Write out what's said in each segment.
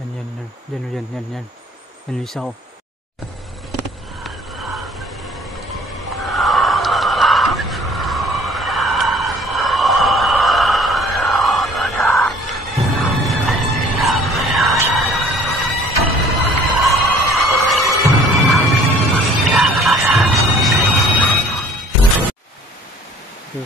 Yan. Yan yung isa ko.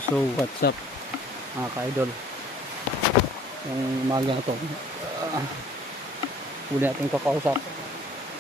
So what's up mga ka-idol, yung umaga na to huli natin kakausap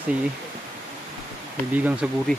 si kaibigang Saguri,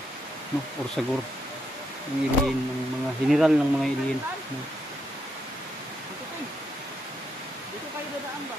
no? Or Sagur, yung iliin ng mga general ng mga iliin, no? Dito kayo dadaan ba?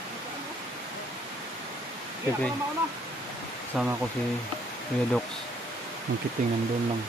Siyempre kasama ko si Kuya Dox, yung kiting nandun lang.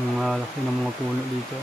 Ang laki ng mga puno dito.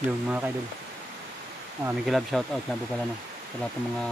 Yun mga kaidol, may club shoutout na po pala, no? Sa lahat ng mga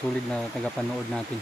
sulit na tagapanood natin.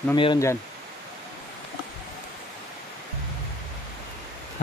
Ano meron dyan?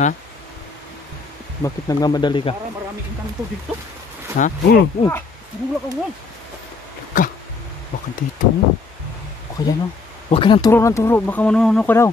Ha? Bakit nagmamadali ka? Para maraming engkanto dito. Ha? Bulak ako. Ka! Baka dito, no? Baka yan, no? Huwag ka ng turo, baka manuno ka daw.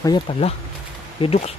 Kaya pala, Kuya Dox.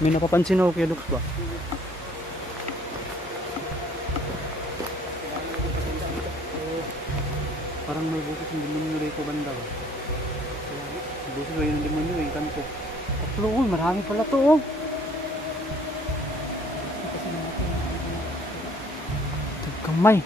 May napapansin ako, Kuya Dox ba? Parang may bukas ng demonyo rito banda ba? Bukas ba yun ng demonyo yung kanto? Tatlo, marami pala to, oh. Kamay.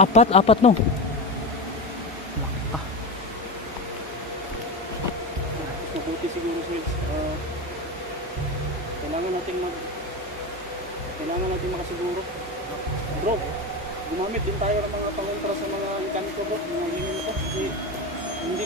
Apat no. Mabuti siguro Swiss. Kailangan natin makasiguro. Bro, gumamit din tayo ng mga pangontra sa mga engkanto bro, mga ilin ko. Kasi hindi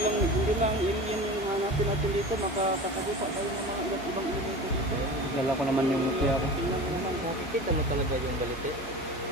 lang alien yung hanapin natin dito, makakatabi pa tayo ng mga iba't ibang ilin ko dito. Dala ko naman yung mutya ko. Tingnan mo naman, Nakikita mo talaga yung balite?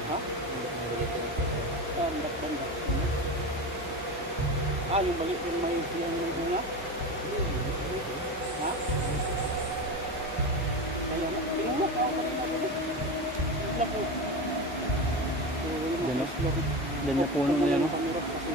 ha? Ang balite nito. Banda. Yung balik yung may bunga? Ha? Kaya na, pinulak ako kanina ko. Pinulak ko. Diyan na puno na yan, no? Kasi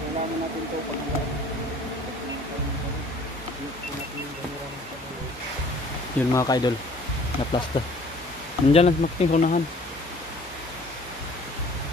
kailangan natin ito pag-hanggang. Yun mga ka-idol, na-plaster. Nandyan lang makiting runahan.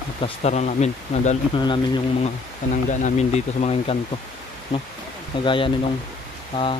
Na-plaster na namin. Nadalo na namin yung mga kanangga namin dito sa mga engkanto, no? Kagaya nitong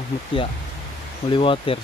mutya, holy water.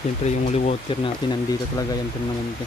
Siyempre yung holy water natin nandito talaga yan permanente,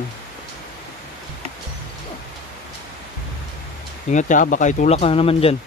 no? Ingat siya, baka itulak ka na naman dyan.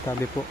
Tabi po.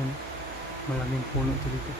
Yan. Maraming puno ito dito.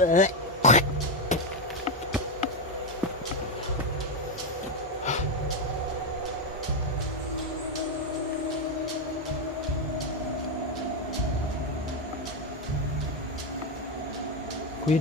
Kuya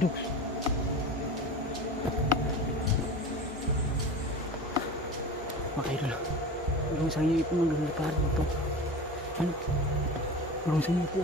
Dux. Makairo na. Yung isang ipo maglalaparan ito. Ano? Yung isang ipo.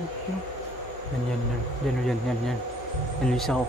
Yan. Yan. Ano isa o.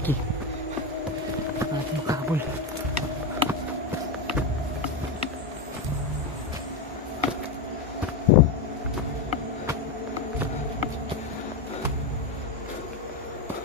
Okay. Natin makabol.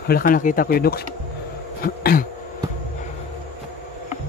Wala ka nakita Kuya Dux.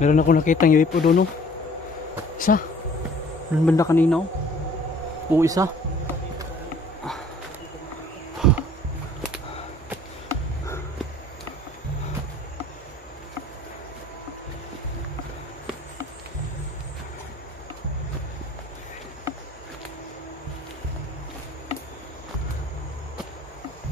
Meron ako nakita yung UFO doon, no? Isa. Doon banda kanina, oh. Oo, isa.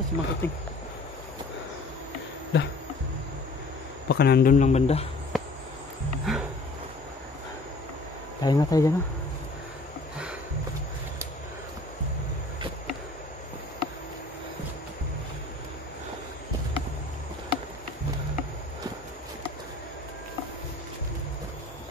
Si Makating. Dah. Baka nandun lang banda. Tayo na tayo dyan, ha.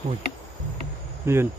Uy. Ano yun?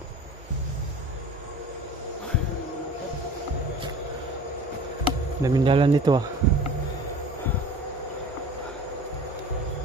Daming dalan dito, ah.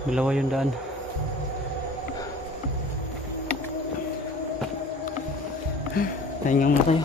Dalawa yung daan. Tahinga muna tayo.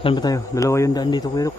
Saan ba tayo? Dalawa yung daan dito, Kuya Dux.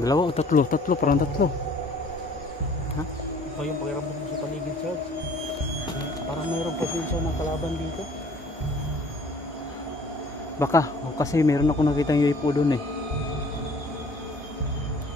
Dalawa o tatlo? Tatlo, parang tatlo. Ha? Ito yung pakiramdam mo sa paligid, sir. Parang mayroong potensya ng kalaban dito. Baka, o kasi meron ako nakita yung UFO doon eh.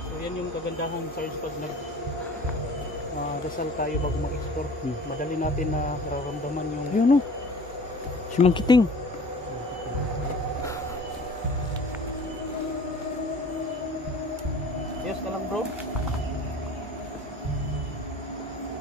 So yan yung kagandahan, Sarge, pag dasal tayo bago mag-explore. Madali natin na nararamdaman yung... Ayun, no? Si Mangkiting. Yes ka lang, bro.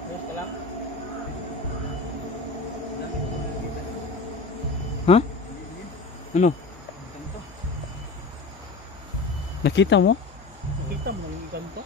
Yes ka lang. Ha? Ano? Nakita mo? Nakita mo yung ganito?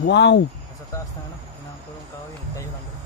Wow! Nasa taas na ano, pinangkulong kahoy, tayo lang bro.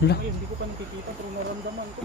Wala. Ngayon, hindi ko pa nakikita pero naramdaman ko.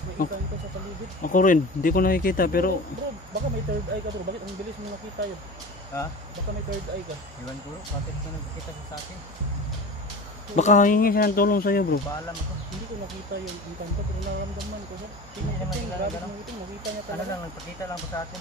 May ganito sa paligid. Ako rin, hindi ko nakikita pero Bro, baka may third eye ka, bro. Bakit ang bilis mo nakita yun? Ha? Baka may third eye ka. Iwan bro, bakit ka nagkikita sa akin? baka hingi siya ng tulong sa'yo, bro. Paalam ako. Hindi ko nakita yung kanto pero naramdaman ko. Hindi naman Tingin, kilala, grabe no? mo ito, nakita niya Ano talaga. lang, nagpakita lang po sa atin.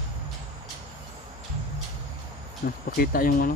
Pakita yung ano.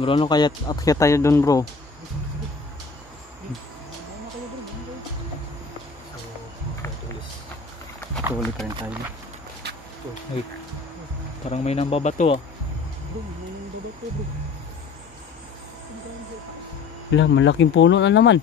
Bro, ano kaya akyat tayo doon, bro? Tuloy pa rin tayo. Ay, parang may nambabato, ah. Bro, may babat ko, bro. Wala, malaking puno na naman.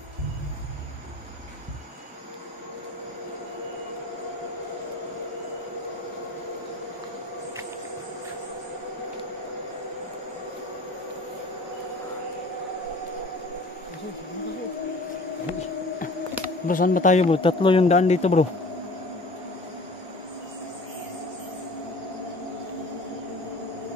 Bro, saan ba tayo, bro? Tatlo yung daan dito, bro.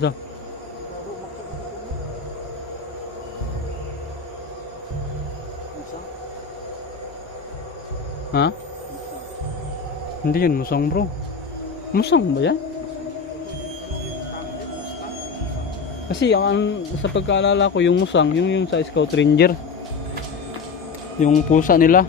Saan? Ha? Hindi yun, musang, bro. Musang ba yan? Kasi sa pagkaalala ko, yung musang, yung sa Scout Ranger. Yung pusa nila.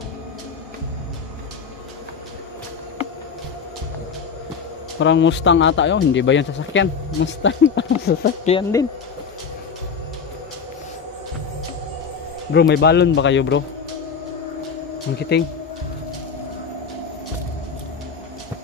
Parang Mustang ata yun. Hindi ba yan sasakyan? Mustang. Parang sasakyan din. Bro, may balon ba kayo bro? Ang kiting.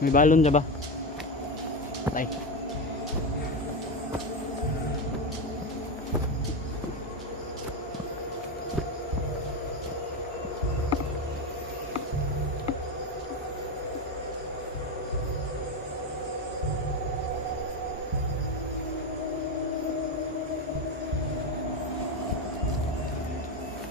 May balon dyan ba? Patay.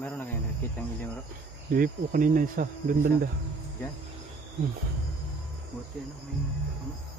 Meron na kayo nakikita ng ilim bro? Ibip o kanina isa. Doon banda. Diyan? Buti ano, may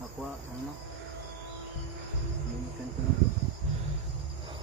nakuha, ano? May kanto lang.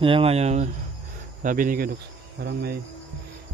Kaya nga yan. Sabi ni Kadux. Parang may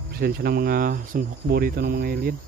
presensya ng mga sunhokbo dito ng mga alien.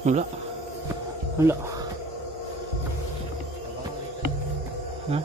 Wala. Wala. Ha?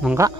Nangka?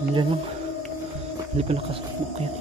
Andiyan lang. Hindi pa nakasakmok yan.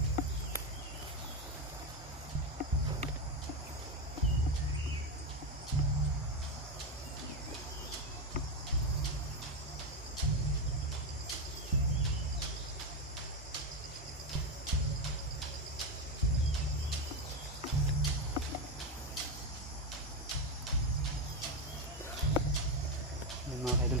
Mga kaidol,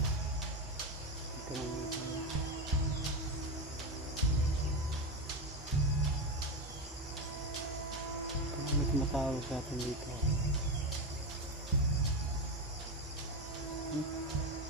ito lang may tumatawag sa atin dito.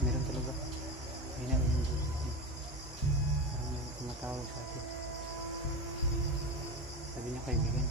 Meron talaga, may namin dito, parang may tumatawag sa atin. Sabi niya kaibigan.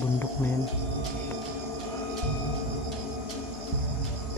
Bundok na yan.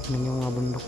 Tignan yung mga bundok.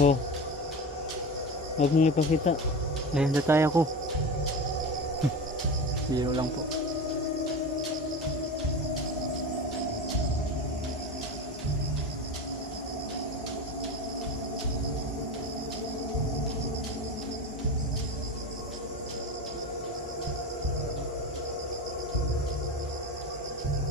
Oh. Huwag mong ipakita. Ayun na tayo ko. Biro lang po.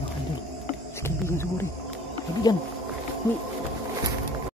Nakandil. Sige, bigang siguro.